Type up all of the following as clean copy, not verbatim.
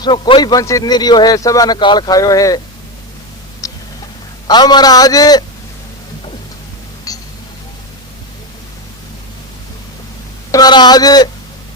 सो कोई वंचित नहीं रियो है, सबा ने काल खायो है। अब महाराज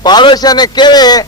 पाड़ोसिया ने केवे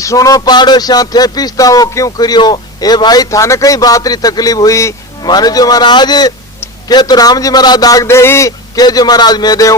सुनो पाड़ोसिया थे पिस्ता हो क्यों करियो। ए भाई थाने कई बात री तकलीफ हुई माने जो महाराज के तो राम जी महाराज दाग दे ही के जो महाराज मैं दे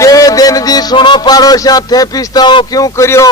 के दिन जी सुनो पाड़ोसिया थे पिस्ता हो क्यों करियो।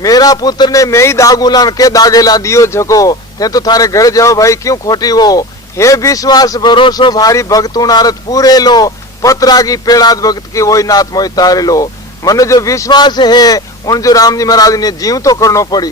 मेरा पुत्र ने मैं ही दागुलान के दागेला दियो झको थे तो थारे घर जाओ भाई क्यों खोटी वो। हे विश्वास भरोसो भारी भक्तु नारद पूरे लो पत्रा की पेड़ाद भक्त की वही नाथ मोहि तारे लो। मन जो विश्वास है उन जो राम जी महाराज ने जीव तो करना पड़ी।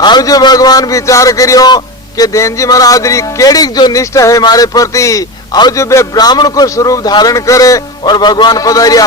अब जो भगवान विचार करियो कि देन जी महाराज री केड़ी जो निष्ठा है हमारे प्रति। अब जो वे ब्राह्मण को स्वरूप धारण करे और भगवान पधारिया।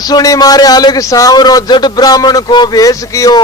सुनी मारे अलग सांवरो जट ब्राह्मण को भेष कियो।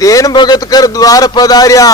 देन भगत कर द्वार पधारिया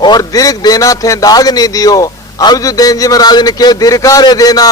और दीर्घ देना थे दाग नहीं दियो। अब जो देन जी महाराज ने के दीर्घारे देना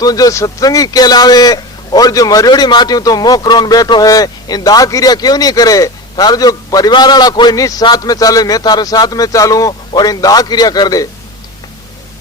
तू जो सत्संगी कहलावे और जो मरियोड़ी माटी तो मोकरोन बैठो है इन दाग क्रिया क्यों नहीं करे। थारे जो परिवार वाला कोई नहीं साथ में चाले मैं थारे साथ में चालू और इन दाग क्रिया कर दे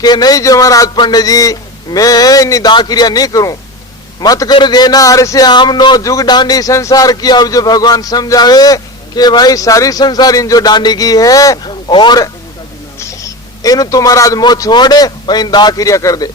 के नहीं जो महाराज पंडित जी मैं इन दाग क्रिया नहीं करूं। मत कर देना हर से आमनो जुग डांडी संसार की। अब जो भगवान समझावे कि भाई सारी संसार इन जो डांडी की है और इन तुम्हारा मोह छोड़ और इन दाह क्रिया कर दे।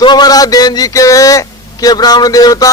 तो महाराज देन जी के ब्राह्मण देवता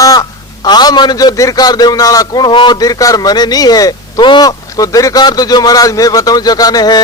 आ मन जो धिरकार देवनाला कौन हो, धिरकार मने नहीं है तो धिरकार तो जो महाराज मैं बताऊं जकाने है।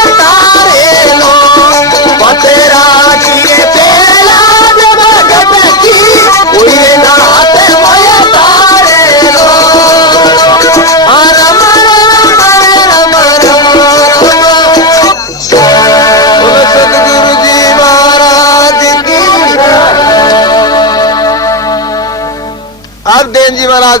जी महाराज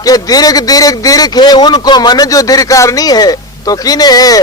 के दीर्घ दीर्घ दीर्घ है उनको मन जो धिरकार नहीं है तो किने है।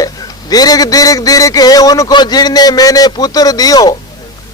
दीर्घ दीर्घ दीर्घ है उनको जिन्हें मैंने पुत्र दियो,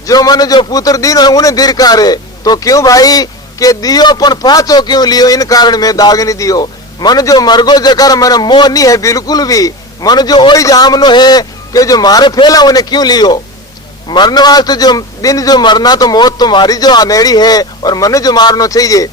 जो मन जो पुत्र दियो है उन्हें धिरकार है। तो क्यों भाई के दियो पण पाचो क्यों लियो, इन कारण में दाग नहीं दियो। मन जो मरगो जकर मन मोह नहीं है बिल्कुल भी, मन जो ओई जामनो है कि जो मारे फैला उन्हें क्यों लियो। मरने वास्ते जो दिन जो मरना तो मौत तुम्हारी जो अनेड़ी है और मन जो मारना चाहिए,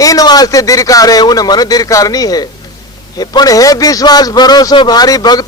इन वास्ते धिरकार है, उन्हें मन धिरकार नहीं है। पण है विश्वास भरोसो भारी भक्त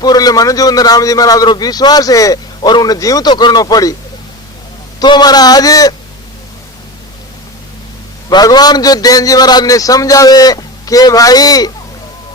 पूर मन जो राम जी महाराज रो विश्वास है और उन्हें जीव तो करना पड़ी। तो महाराज भगवान जो देन जी महाराज ने समझावे कि भाई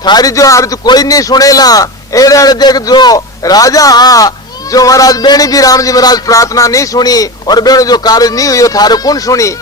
थारी जो अर्ज कोई नहीं सुनेला, एरे देख जो राजा हा जो महाराज बेणी भी राम जी महाराज प्रार्थना नहीं सुनी और बेणो जो कार्य नहीं हुई थारे कौन सुनी।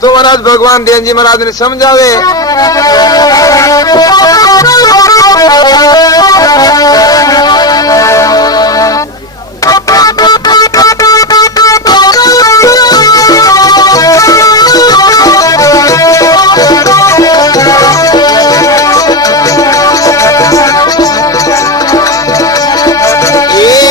तो महाराज भगवान देन जी महाराज ने समझावे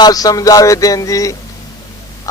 महाराज समझावे देन जी।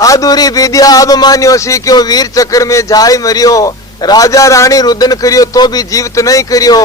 अधूरी विद्या अब मान्यो सीख्यो, वीर चक्र में जाय मरियो, राजा रानी रुदन करियो तो भी जीवित नहीं करियो।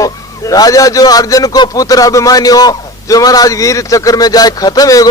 राजा जो अर्जुन को पुत्र अभिमान्यो, जो महाराज वीर चक्र में जाए खत्म है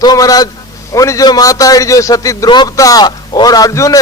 तो महाराज उन जो माता जो सती द्रौपदा और अर्जुन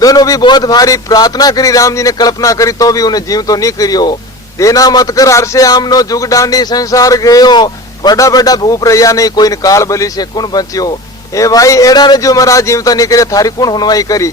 दोनों भी बहुत भारी प्रार्थना करी, राम जी ने कल्पना करी तो भी उन्हें जीव तो नहीं करियो। देना मत कर हर्षे आमनो, जुग डांडी संसार गयो, बड़ा बड़ा भूप रहिया नहीं, कोई न काल बलि से कुण बचियो। ए भाई एड़ा ने जो महाराज जीवता नहीं करे थारी कुण हुनवाई करी।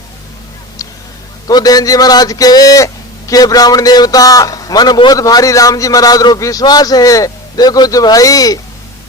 तो देन जी महाराज के ब्राह्मण देवता मन बहुत भारी राम जी महाराज रो विश्वास है। देखो जो भाई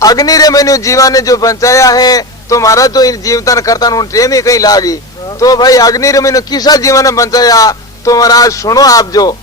अग्नि रे मैंने जीवा ने जो बचाया है तो महाराज तो इन जीवता करता ट्रेन में कहीं लागी। तो भाई अग्नि रे मैंने किसा जीवा ने बचाया तो महाराज सुनो आप जो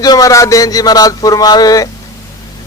जो महाराज देन जी महाराज फुरमावे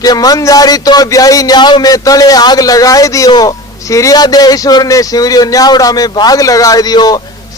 के मन जारी तो ब्याई न्याव में तले आग लगाए दियो, सीरिया दे ईश्वर ने सिवरियो न्यावड़ा में भाग लगाए दियो।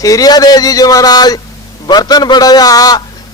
सीरिया दे जी जो महाराज बर्तन बढ़ाया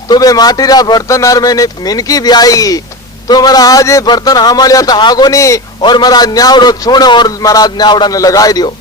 तो वे माटीरा बर्तन हर मैंने मिनकी ब्याई तो महाराज बर्तन हमारे तो हागोनी और महाराज न्यावड़ो छोड़ और महाराज न्यावड़ा ने लगाए दियो।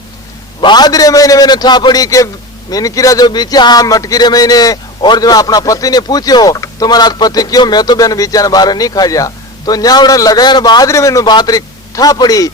बहादुर महीने मैंने ठापड़ी के मिनकीरा जो बीचा हाँ मटकीरे महीने और जो अपना पति ने पूछो तो महाराज पति क्यों मैं तो बहन बीचा ने बाहर नहीं खा जा तो न्यावड़ा लगाया बहादुर मैंने बातरी ठा पड़ी।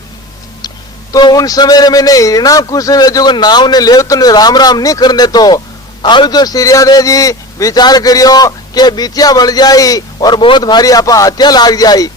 तो उन समय मैंने हिरणा खुश जो नाव ने ले तो राम राम नहीं करने तो अब जो सीरिया दे जी विचार करियो के बीचिया बढ़ जाई और बहुत भारी आपा हत्या लाग जाई।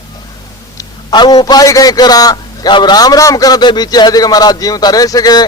अब उपाय कहीं करा कि अब राम राम करा तो बीचिया है महाराज जीवता रह सके।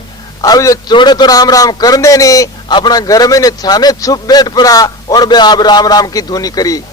अब जो चोड़े तो राम राम कर दे नहीं अपना घर में ने छाने छुप बैठ पड़ा और बे अब राम राम की धुनी करी।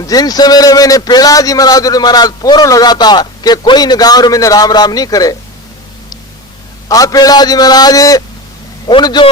जिन समय मैंने पेड़ा जी महाराज पोरो लगाता कि कोई न गांव में राम राम नहीं करे। आप पेड़ा जी महाराज उन जो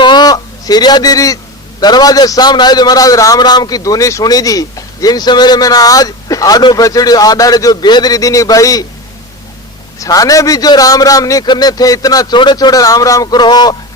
सीरिया देरी दरवाजे सामने आए जो महाराज राम राम की धुनी सुनी जी। जिन समय मैंने आज आडो बचड़ी आडारे जो बेदरी दीनी भाई छाने भी जो राम राम नहीं करने थे इतना छोटे छोटे राम राम करो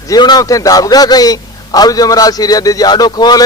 जीवना थे दाबगा कहीं। अब जो महाराज सीरिया दे जी आडो खोल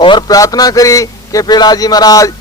और प्रार्थना करी के पेड़ा जी महाराज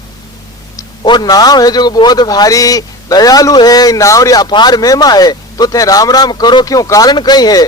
और नाव है जो बहुत भारी दयालु है नाव री अपार महिमा है तो थे राम राम करो क्यों कारण कहीं है।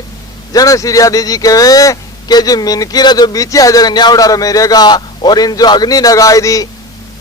जन सीरिया दी जी कहे कि जो मिनकीरा जो बीचे है जगह न्यावड़ा मेरेगा और इन जो अग्नि लगाई दी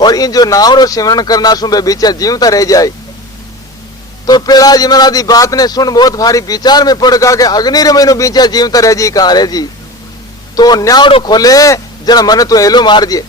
और इन जो नाव रो सिमरण करना सुन बीचे जीवता रह जाए। तो पेड़ा जी महाराज बात ने सुन बहुत भारी विचार में पड़ गया कि अग्नि रे मैंने बीचा जीवता रह जी कहा रह जी। तो न्यावड़ो खोले जन मन तो एलो मार दिए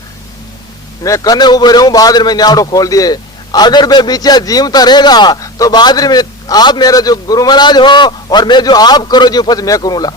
मैं कने उभे रहूं बहादुर में न्यावड़ो खोल दिए। अगर वे बीचा जीवता रहेगा तो बहादुर में आप मेरा जो गुरु महाराज हो और मैं जो आप करो जी फज मैं करूंगा।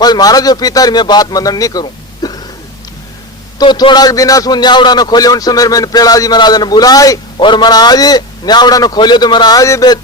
पर मारा जो पिता मैं बात मनन नहीं करूं। तो थोड़ा दिन सु न्यावड़ा ने खोले, उन समय मैंने पेड़ाजी महाराज ने बुलाई और महाराज न्यावड़ा ने खोले तो महाराज बे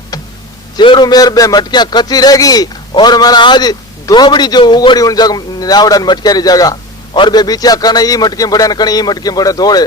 चेरू मेर बे मटकियां कच्ची रहेगी और महाराज दोबड़ी जो उगोड़ी उन जगह न्यावड़ा ने मटकिया री जगह और बे बीचा कने ई मटकी बड़े न कने ई मटकी बड़े धोड़े।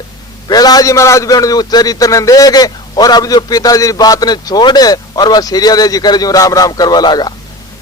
पेड़ाजी महाराज बे चरित्र ने देखे और अब जो पिताजी बात ने छोड़े और वह सीरिया जी करे जो राम राम करवा लगा।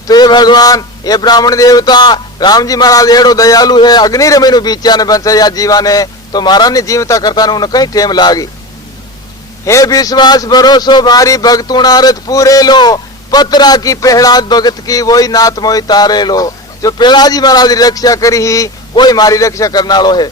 तो ये भगवान ये ब्राह्मण देवता राम जी महाराज एड़ो दयालु है, अग्नि रे मैनू बीचा ने बंचाया जीवा ने, तो महाराज ने जीवता करता ने उन्हें कहीं टेम लागी। हे विश्वास भरोसो भारी भक्तुणारत पूरे लो, पतरा की पहलाद भगत की वही नाथ मोहि तारे लो। जो पेड़ाजी महाराज की रक्षा करी ही वही मारी रक्षा करना लो है।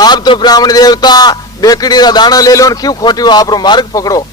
आप तो ब्राह्मण देवता बेकड़ी का दाना ले लो, क्यों खोटी हो आप मार्ग पकड़ो।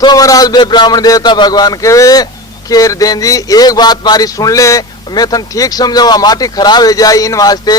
तो महाराज बे ब्राह्मण देवता भगवान के केर देन जी एक बात मारी सुन ले, मैं थन ठीक समझावा माटी खराब हो जाए इन वास्ते।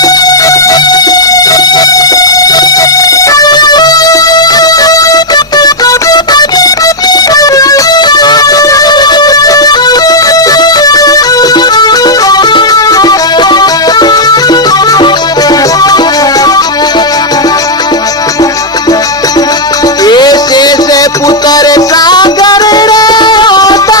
पुत्र सागर रे होता,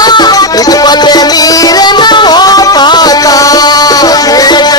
हिकमत मीर न हो पाता।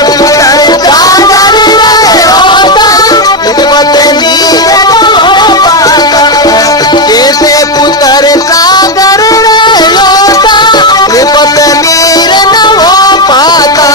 पुत्र सागर रे होता, हिकमत मीर न हो पाता। जैसे पुत्र सागर रे होता, हिकमत मीर न हो पाता।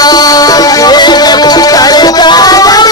पुत्र सागर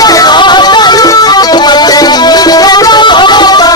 रे होता, हिकमत मीर न हो पाता।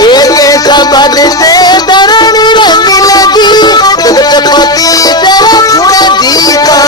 एक शब्द से धरणी रंग लगी, जगतपति से गुण दीता।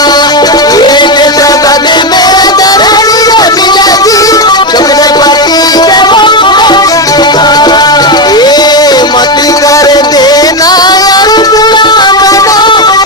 एक शब्द में धरणी रंग लगी, जगतपति से गुण दीता। ये मत कर देना यार गुलामना,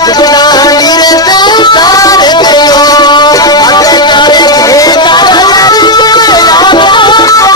जितना नीर संसार गयो। मत कर देना यार गुलामना,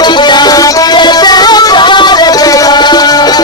जितना नीर संसार गयो।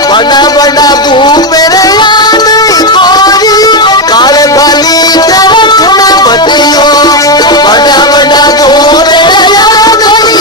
बड़ा बड़ा भूप याद कोरी, काल भली गुण बतियो। बड़ा बड़ा गोर याद कोरी,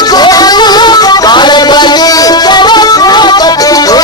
काल भली गुण बतियो।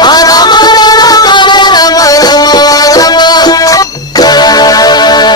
राम राम राम राम राम।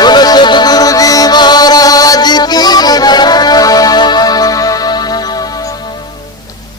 बोलो सतगुरु जी महाराज की।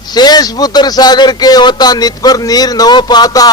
शेष पुत्र सागर के होता, नित पर नीर न हो पाता।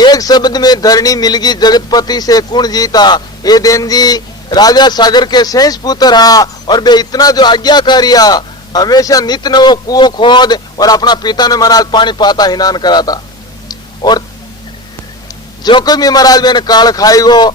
एक शब्द में धरणी मिलगी, जगतपति से कुण जीता। ये देन जी राजा सागर के शेष पुत्र हा और बे इतना जो आज्ञाकारिया, हमेशा नित न वो कुओं खोद और अपना पिता ने महाराज पानी पाता हिनान कराता। और जो कोई भी महाराज मैंने काल खाई गो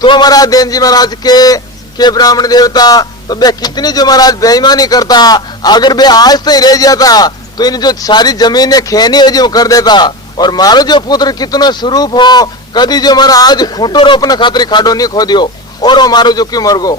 तो महाराज देन जी महाराज के ब्राह्मण देवता तो बे कितनी जो महाराज बेईमानी करता। अगर बे आज तक रह जाता तो इन जो सारी जमीनें खेनी है जो कर देता। और मारो जो पुत्र कितना स्वरूप हो, कभी जो महाराज खूंटो रोपने खातिर खाडो नहीं खोदियो और वो मारो जो क्यों मर गो।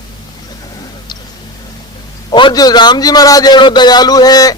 और जो राम जी महाराज एड़ो दयालु है,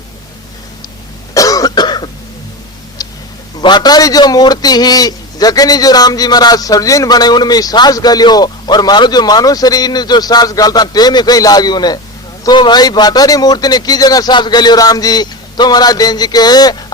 भाटारी जो मूर्ति ही जकनी जो राम जी महाराज सर्जिन बने उनमें सांस गलियो और मारो जो मानव शरीर ने जो सांस गलता टेम में कहीं लागी उन्हें। तो भाई भाटारी मूर्ति ने की जगह सांस गलियो राम जी। तो महाराज देन जी के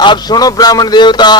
आप सुनो ब्राह्मण देवता।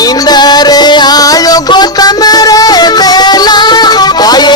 इंदर आयो गौतम रे मेला, आयो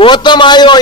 गौतम आयो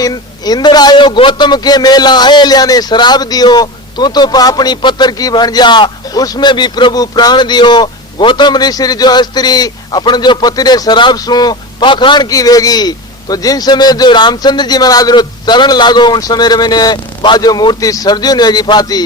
इंद्र आयो गौतम के मेला आए लिया ने शराब दियो तू तो पापनी पत्थर की बन जा उसमें भी प्रभु प्राण दियो गौतम ऋषि जो स्त्री अपन जो पतिरे शराब सु पाखाण की वेगी तो जिन समय जो रामचंद्र जी महाराज रो चरण लागो उन समय मैंने बाजो मूर्ति सर्जुन वेगी फाती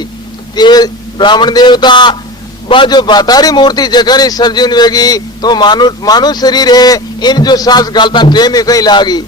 ते ब्राह्मण देवता बाजो बातारी मूर्ति जगह सर्जुन वेगी तो मानु शरीर है इन जो सांस गालता प्रेम में कहीं लागी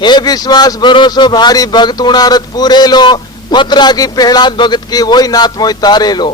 हे विश्वास भरोसो भारी भक्त उणारत पूरे लो पत्रा की प्रहलाद भगत की वही नाथ मोहि तारे लो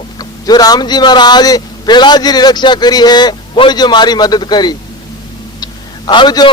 जो राम जी महाराज प्रहलाद जी की रक्षा करी है वही जो मारी मदद करी। अब जो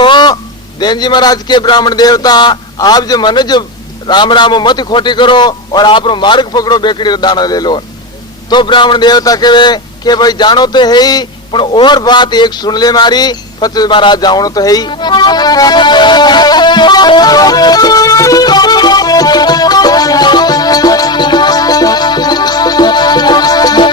देन जी महाराज के ब्राह्मण देवता आप जो मन जो राम राम मत खोटी करो और आप मार्ग पकड़ो बेकड़ी दाना दे लो तो ब्राह्मण देवता कहे कि भाई जानो तो है ही पर और बात एक सुन ले मारी फतेह महाराज जानो तो है ही।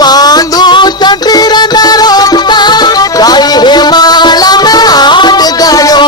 पांडु चटीर रोकता गाई हे माला में हाथ गयो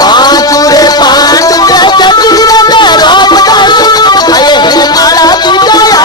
पांचुरे पांडु चटीर रोकता गाई हे माला की गयो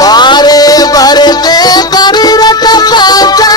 बारे बारे से करी रट पाचा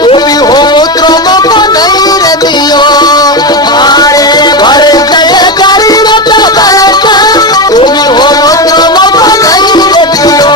वो भी हो मूत्रों को नहीं रे दियो बारे बारे से करी रट पाचा वो भी हो मूत्रों को नहीं रे दियो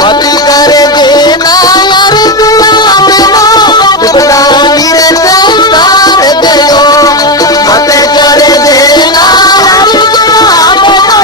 मती करे देना यार दिया बिनो दुबला गिरे संसार गयो मते करे देना यार दिया बिनो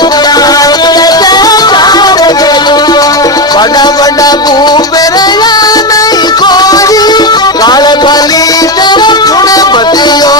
दुबला गिरे संसार गयो बड़ा बड़ा भूपेरया नहीं कोई काल भली तेरे गुण बतियो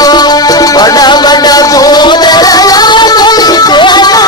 बड़ा बड़ा भूपेरया नहीं देना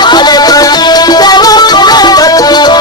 काल भली तेरे गुण बतियो।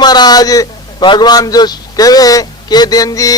महाराज भगवान जो कहे के देन जी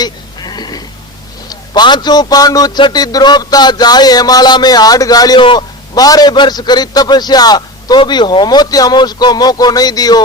पांचों पांडु छठी द्रौपदा जाए हिमालय में हाड गालियो 12 वर्ष करी तपस्या तो भी होमोती हम उसको मौको नहीं दियो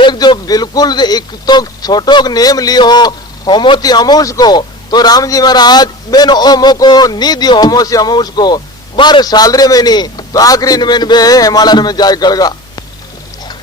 एक जो बिल्कुल एक तो छोटो नेम लियो हो होमोती अमोस को तो राम जी महाराज बेन ओ मौको नहीं दियो होमोसी अमोस को 12 साल रे में नहीं तो आखिरी में बे हिमालय में जाए गड़गा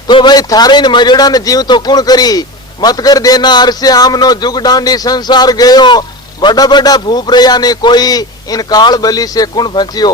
तो भाई थारे ने मरियोड़ा ने जीव तो कुण करी मत कर देना अरसे आमनो जुग डांडी संसार गयो बड़ा बड़ा भूप रया ने कोई इन काल बलि से कुण फंसियो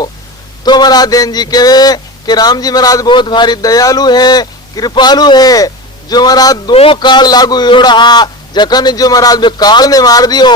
तो महाराज देन जी कहे कि राम जी महाराज बहुत भारी दयालु है कृपालु है जो महाराज 2 काल लागू रहा जखन जो महाराज बे काल ने मार दियो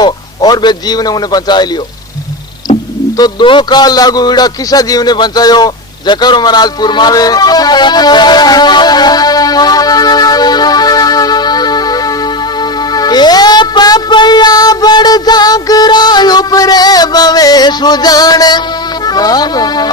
और बे जीव ने उन्हें बचा लियो तो 2 काल लागू किसा जीव ने बचायो जकर महाराज पुरमावे ए पपैया बड़ जाकरा उपरे बवे सुजान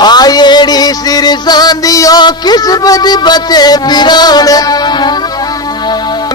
आयेड़ी सिर सांदियो किस बदी बचे पिरान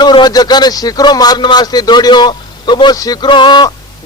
रोज जखन शिकरो मारने वास्ते दौड़ियो तो वो शिकरो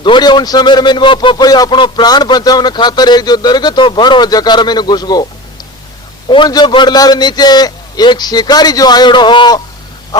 दौड़ियो उन समय में वो पपैया अपनो प्राण बचाने खातर एक जो दरगत हो भरो जकार में घुस गो उन जो बड़लार नीचे एक शिकारी जो आयोड़ो हो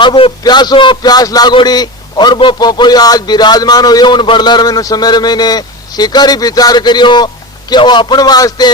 अब वो प्यास लागोड़ी और वो पपैया आज विराजमान हो उन बड़लार में समय में ने शिकारी विचार करियो कि वो अपन वास्ते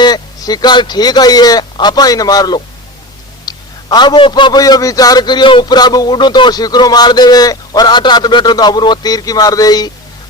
शिकार ठीक आई है आपा इन मार लो अब वो पपैया विचार करियो ऊपर अब उड़ू तो शिकरो मार देवे और आट बैठो तो अब वो तीर की मार दे।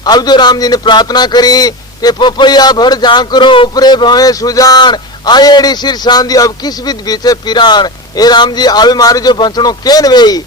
अब जो राम जी ने प्रार्थना करी कि पपैया भर झांकरो ऊपरे भवे सुजान आयेड़ी सिर सांदी अब किस विध बीचे पिरान ए राम जी आवे मारे जो भंसणो केन वेई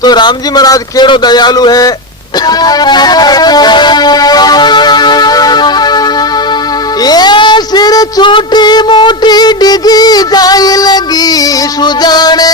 तो राम जी महाराज केड़ो दयालु है ये सिर छोटी मोटी डिगी जाए लगी सुजाने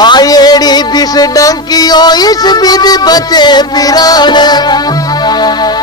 आयेड़ी बिस डंकियो इस विध बचे पिरान।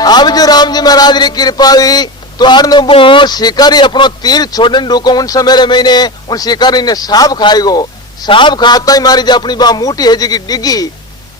अब जो राम जी महाराज की कृपा हुई तो आड़नो वो शिकारी अपनो तीर छोड़ने रुको उन समय महीने उन शिकारी ने सांप खाएगो सांप खाता ही मारी जो अपनी बा मूठी है जी की डिगी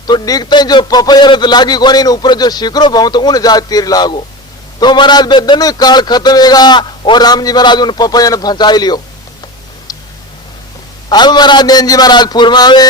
तो डिगते जो पपैरत लागी कोनी ऊपर जो शिकरो भाव तो उन जा तीर लागो तो महाराज बे दोनों काल खत्म होगा और राम जी महाराज उन पपैया ने भंचाई लियो। अब महाराज नैन जी महाराज फुरमावे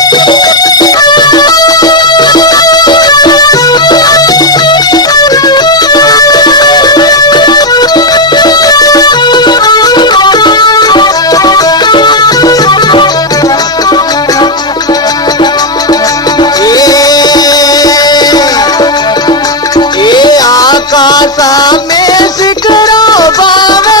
आकाशा में सिकरो बावे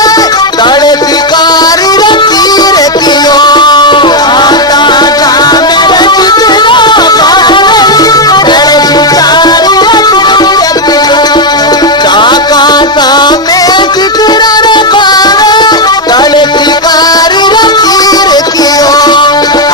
तड़े शिकारी रतीर कियो आकाशा में सिकरो बावे तड़े शिकारी रतीर कियो आकाशा में सिकरो बावे तड़े शिकारी रतीर कियो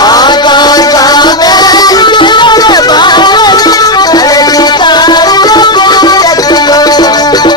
आकाशा में सिकरो बावे तड़े शिकारी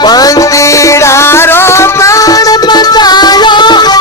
पंतीडारो प्राण बचायो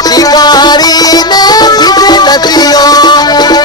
शिकारी ने भिज नसियो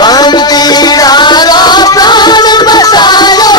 पंतीडारो प्राण बचायो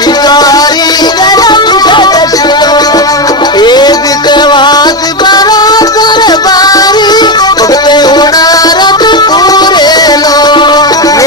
शिकारी ने भिज नसियो एक विश्वास बराबर बारी भगते उनारत पूरे लो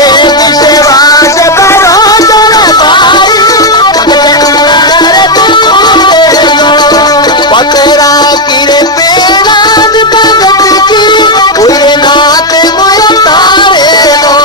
एक विश्वास बराबर बारी भगते उनारत पूरे लो पकड़ा किरे पेड़ाज भगत की उरे नाथ मोया तारे लो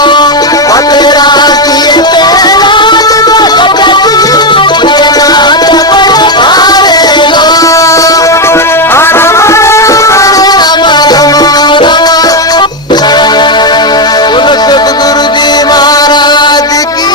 पकड़ा किरे पेड़ाज भगत की उरे नाथ मोया तारे लो हर राम बोलो सतगुरु जी महाराज की।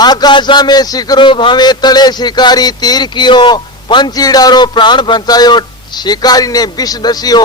आकाशा में शिकरो भावे तले शिकारी तीर कियो पंचीडारो प्राण बचायो शिकारी ने विष दसियो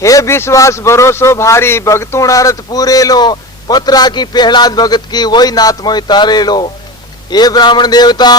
हे विश्वास भरोसो भारी भगतू नारत पूरे लो पत्रा की पहलाद भगत की वही नाथ मोई तारे लो। ये ब्राह्मण देवता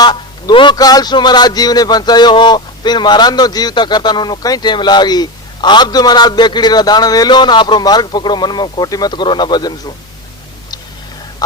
दो काल सु महाराज जीव ने बचायो हो तो इन महाराज जीवता करता कई टाइम लागी आप जो महाराज बेकड़ी रदान वेलो न आप मार्ग पकड़ो मन में खोटी मत करो न भजन सु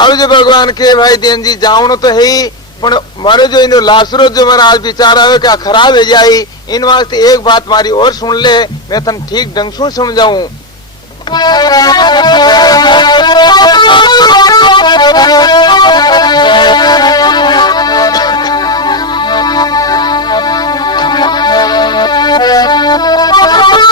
अब जो भगवान के भाई देन जी जावनो तो है ही पण मारे जो इन लासरो जो महाराज विचार आवे क्या खराब है जाई इन वास्ते एक बात मारी और सुन ले मैं तन ठीक ढंग से समझाऊं।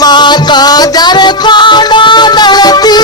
माता जर कोडो नरती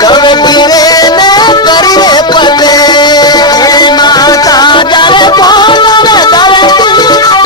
कवती रे ने करी रे पते माता जर कोडो नरती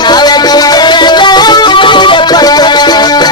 कवती रे ने करी रे पते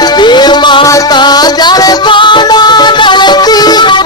माता जर कोडो नरती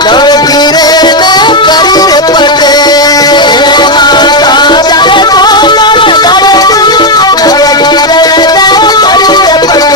कवती रे ने करी रे पते माता जर कोडो नरती कवती रे ने करी रे पते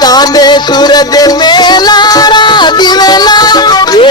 तांबे सूरज मेला दिवेला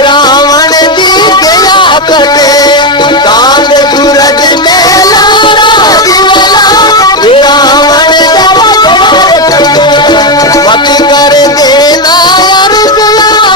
रावण जी गया कटे तांबे सूरज मेला दिवेला रावण मत कर देना यार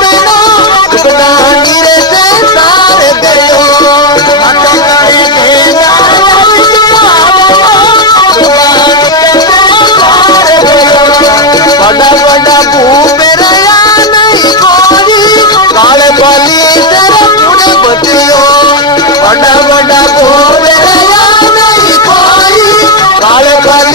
मेरा दानी रे से सार गयो मत कर देना बड़ा बड़ा भूप रया नहीं गोरी काले बाली तेरे पूरे बतियो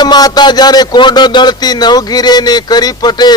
ए माता जाने कोडो दलती नवघिरे ने करी पटे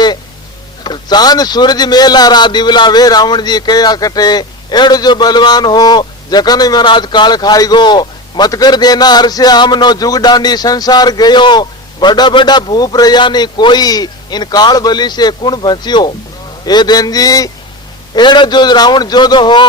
चांद सूरज मेला रा दिवला वे रावण जी कया कटे एड़ जो बलवान हो जखन महाराज काल खाई गो मत कर देना हर्षे हमनो जुग डांडी संसार गयो बड़ा बड़ा भूप रया नहीं कोई इन काल बलि से कुण भचियो ए देन जी एड़ जो रावण जोधो हो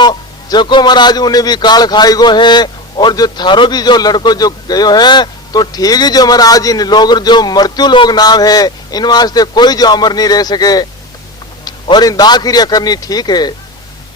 जको महाराज उन्हें भी काल खाई गो है और जो थारो भी जो लड़को जो गयो है तो ठीक ही जो महाराज इन लोग जो मृत्यु लोग नाम है इन वास्ते कोई जो अमर नहीं रह सके और इन दाखिरिया करनी ठीक है।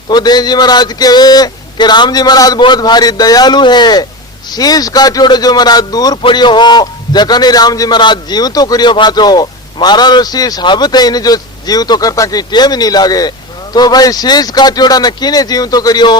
तो देव जी महाराज के राम जी महाराज बहुत भारी दयालु है शीश काटियोड़ो जो महाराज दूर पड़ियो हो जखनी राम जी महाराज जीव तो करियो भाचो मारा शीश हब थे इन जो जीव तो करता की टेम नहीं लागे तो भाई शीश काटियोड़ा ने किने जीव तो करियो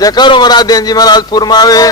जकरो महाराज देव जी महाराज फुरमावे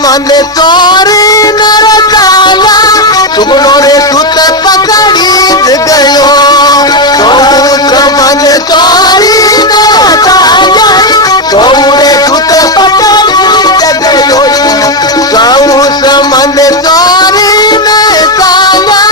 मन चोरी नर काला सुगुनो रे सुत पकड़ी गयो मन चोरी नर काला रे सुत पकड़ी गयो मन चोरी नर काला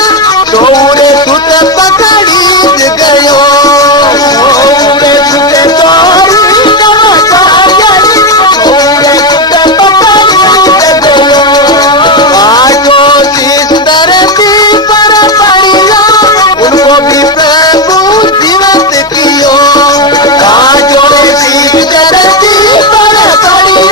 रे सुत पकड़ी गयो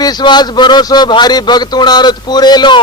विश्वास भरोसो भारी भक्त उणारत पूरे लो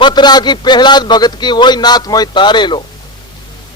पतरा की पहलाद भगत की वही नाथ मोई तारे लो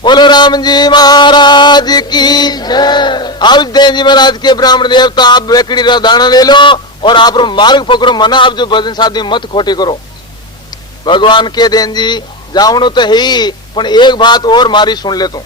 बोलो राम जी महाराज की अब देव जी महाराज के ब्राह्मण देवता आप बेकड़ी दाना ले लो और आप मार्ग पकड़ो मना आप जो भजन शादी मत खोटी करो भगवान के देन जी जावणो तो है ही पण एक बात और मारी सुन ले तू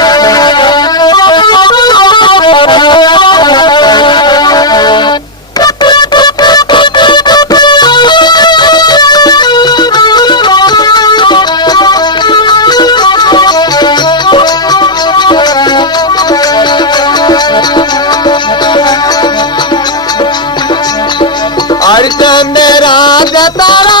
अर्चन राज तारा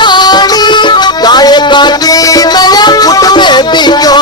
रानी गाय काटी मैं फुट में बिको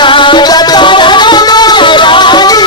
राज तारा रानी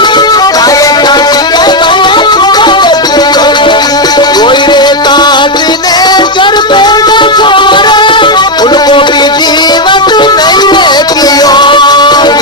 गाय काटी कोई रे काटी ने चर पे न छोड़े उनको भी जीवत नहीं है कियो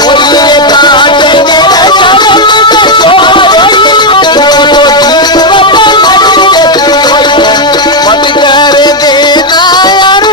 कोई रे काटी ने चर पे न छोड़े मत कर देना यार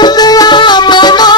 मनो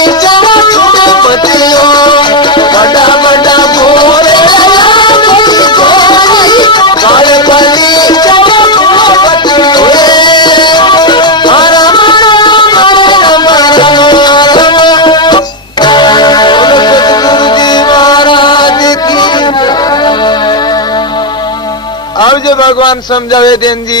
अब जो भगवान समझावे देन जी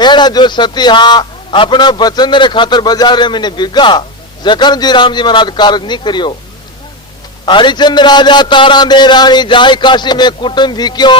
एड़ा जो सती हा अपना वचन रे खातर बाजार रे मैंने बिगा जखन जी राम जी महाराज कार्य नहीं करियो। हरिचंद राजा तारा दे रानी जाय काशी में कुटुंब भिक्यो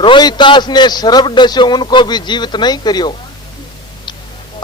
रोहितास ने शरब डसो उनको भी जीवित नहीं करियो।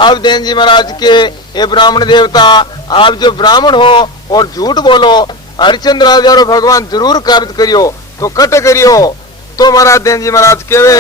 अब देन जी महाराज के ये ब्राह्मण देवता आप जो ब्राह्मण हो और झूठ बोलो हरिचंद राजा और भगवान जरूर कार्य करियो तो कट करियो। तो महाराज देन जी महाराज केवे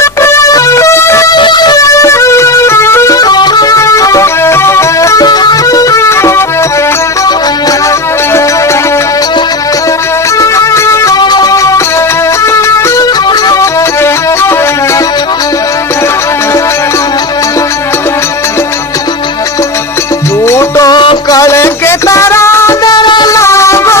के तारा दर लागो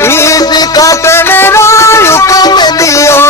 बीज काटने रो हुक्म दियो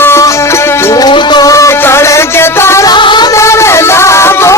तू तो कड़े के तारा दर लागो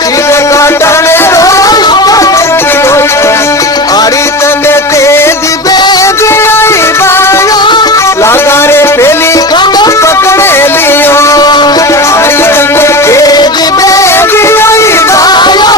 बीज काटने रो हुक्म दियो हरी तंदे तेज बेग आई बायो लगा रे पेली खम पकड़े लियो हरी तंदे तेज बेग आई बायो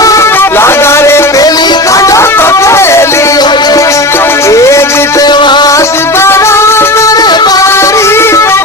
लागा रे पेली काटा पकड़े लियो एक विश्वास बराबर बारी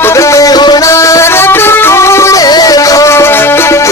तुझे होना रत पूरे लो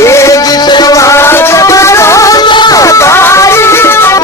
एक विश्वास बराबर बारी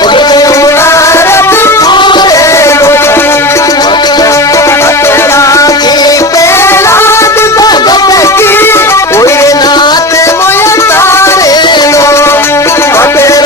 तुझे होना रत पूरे लो तेरा की पेला भगत की कोई नाथ मोय तारे लो तेरा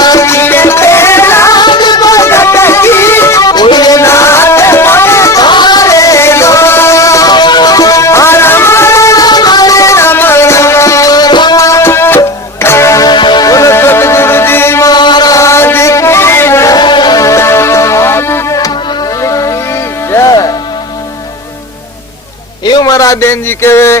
महाराज देन जी के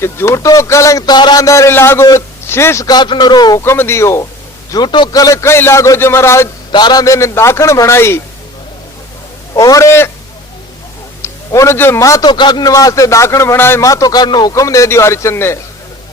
कि झूठो कलंक तारांदारे लागो शीश काटनो रो हुक्म दियो। झूठो कलंक कई लागो जो महाराज तारांदे ने दाखन बनाई और उन जो मातो काटने वास्ते दाखन बनाए मातो काटनो हुक्म दे दियो हरिचंद ने।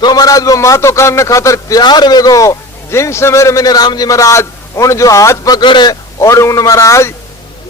तो महाराज वो मातो काटने खातर तैयार वेगो जिन समय मैंने राम जी महाराज उन जो हाथ पकड़े और उन महाराज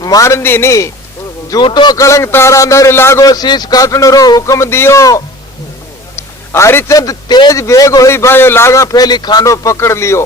मार दी नहीं। झूठो कलंक तारा अंदर लागो शीश काटनो रो हुक्म दियो हरिचंद तेज भेग हुई भाई लागा फैली खानो पकड़ लियो।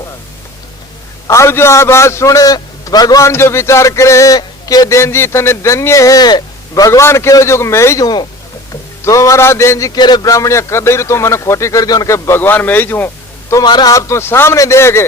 अब जो आ बात सुने भगवान जो विचार करे कि देन जी थने धन्य है भगवान के जो मैं ही हूँ। तो हमारा देन जी कह रहे ब्राह्मणिया कदर तो मैंने खोटी कर दी उनके भगवान मैं ही हूँ। तो हमारा आप तुम सामने देगे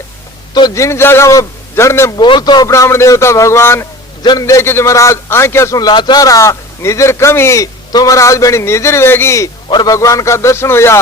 तो जिन जगह वो जड़ ने बोल तो ब्राह्मण देवता भगवान जन दे के जो महाराज आंखें सुन लाचार रहा निजर कम ही तो महाराज बनी निजर वेगी और भगवान का दर्शन होया।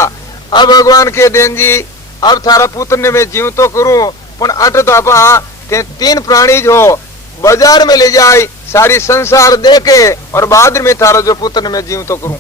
अब भगवान के देन जी अब थारा पुत्र ने मैं जीव तो करूं पण अट तो आपा तीन प्राणी जो बाजार में ले जाए सारी संसार देके और बाद में थारा जो पुत्र ने मैं जीव तो करूं।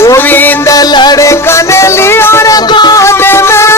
गोविंद लड़े कनली और गोद में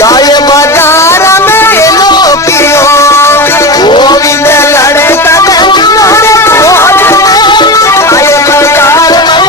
गाय बाजार में लोकियो गोविंद लड़े कनली और गोद में गाय बाजार में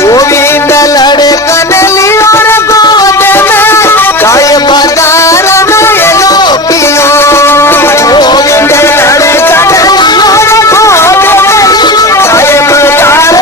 गोविंद लड़े कनली और गोद में गाय बाजार में लोकियो गोविंद लड़े कनली और गोद में गाय बाजार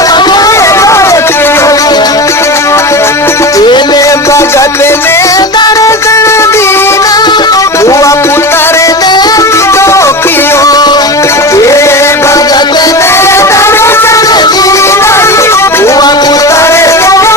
भगत ने दर्शन दीना हुआ पुत्र ने विदो कियो भगत ने दर्शन दीना हुआ पुत्र ने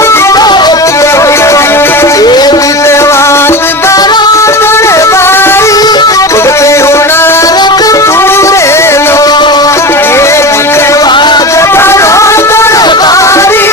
विदो कियो विश्वास बराबर बारी तुझे होना रख पूरे लो विश्वास बराबर बारी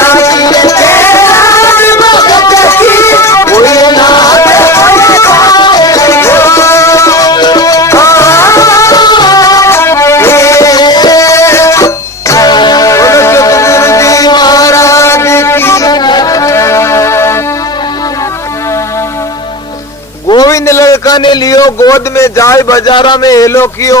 बालका ने लियो गोद में, जाय बाजारा में हेलो कियो।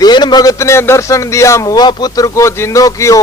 दीन भगत ने दर्शन दिया, मुआ पुत्र को जिंदो कियो।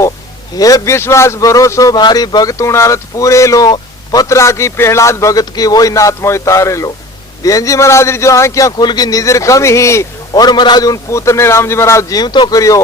हे विश्वास भरोसो भारी, भगत उणारत पूरे लो। पत्रा की प्रहलाद भगत की, वही नाथ मोय तारे लो। देन जी महाराज जो आंखियां खुल गई, निजर कम ही, और महाराज उन पुत्र ने राम जी महाराज जीव तो करियो।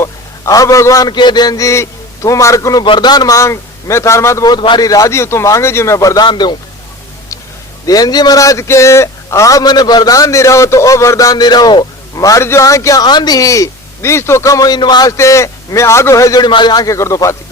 अब भगवान के देन जी तू मारे को वरदान मांग, मैं थार मत बहुत भारी राजी हूं, तू मांगे जी मैं वरदान दूं। देन जी महाराज के आप मैंने वरदान दे रहो तो ओ वरदान दे रहो, मारी जो आंखें आंधी ही बीस तो कम हो, इन वास्ते मैं आगो है जोड़ी मारी आंखें कर दो पाती।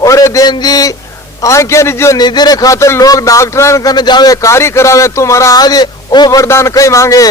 और देन जी आंखें जो निजरे खातर लोग डॉक्टर करने जावे, कार्य करावे, तू महाराज ओ वरदान कई मांगे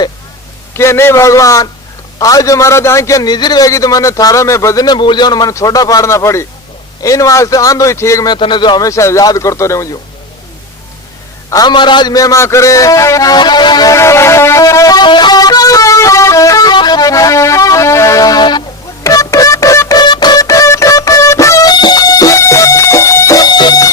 के नहीं भगवान, आज जो महाराज आंखें निजर वेगी तो मैंने थारा में भजने भूल जाओ, मैंने छोटा पाड़ना पड़ी। इन वास्ते आंदो ही ठीक, मैं थने जो हमेशा याद करते रहूं जो। महाराज मेहमा करे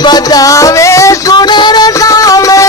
बजावे सुने रे सामने,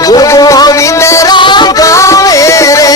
गुरु गोविंद राम गावे रे।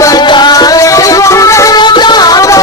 बजावे सुने रे सामने,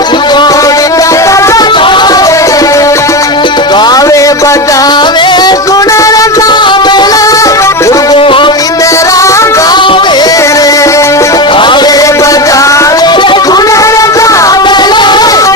गुरु गोविंद राम गावे। बजावे सुने रे सामने, गुरु गोविंद राम गावे रे। गावे बजावे सुने रे सामने,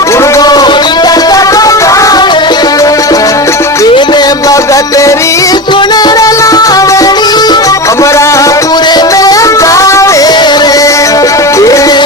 गुरु गोविंद राम भगतरी सुन रे लावणी, हमारा पूरे में गावे रे।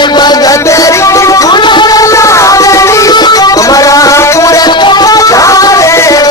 भगतरी सुन रे लावणी, हमारा पूरे में गावे रे।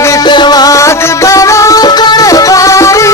विश्वास बनो कर बारी,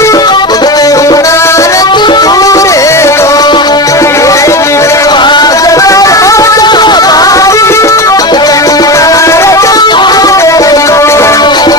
उनार पूरे लो। विश्वास बनो कर बारी,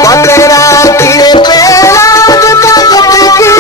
पतरा की प्रहलाद भगत की,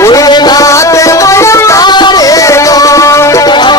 उड़े नाथ मोय तारे लो।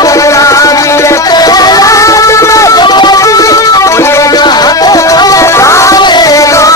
पतरा की प्रहलाद भगत की, उड़े नाथ मोय तारे लो।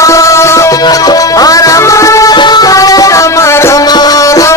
रम रम रम रम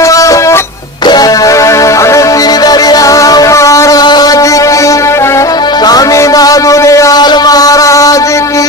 श्री दरियाव महाराज की, स्वामी दादू दयाल महाराज की,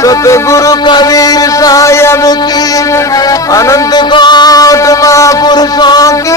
सतगुरु कबीर साहब की, अनंत कोट महापुरुषों की,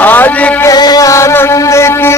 आज के आनंद की।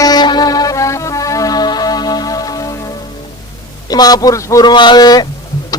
महापुरुष पुरमावे,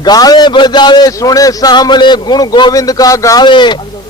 गावे बजावे सुने सांभले, गुण गोविंद का गावे।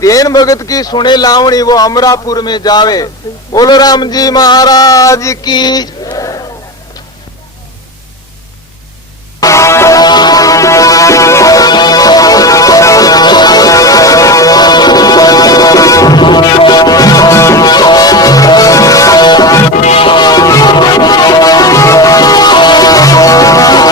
देन भगत की सुने लावणी, वो अमरापुर में जावे। बोलो राम जी महाराज की।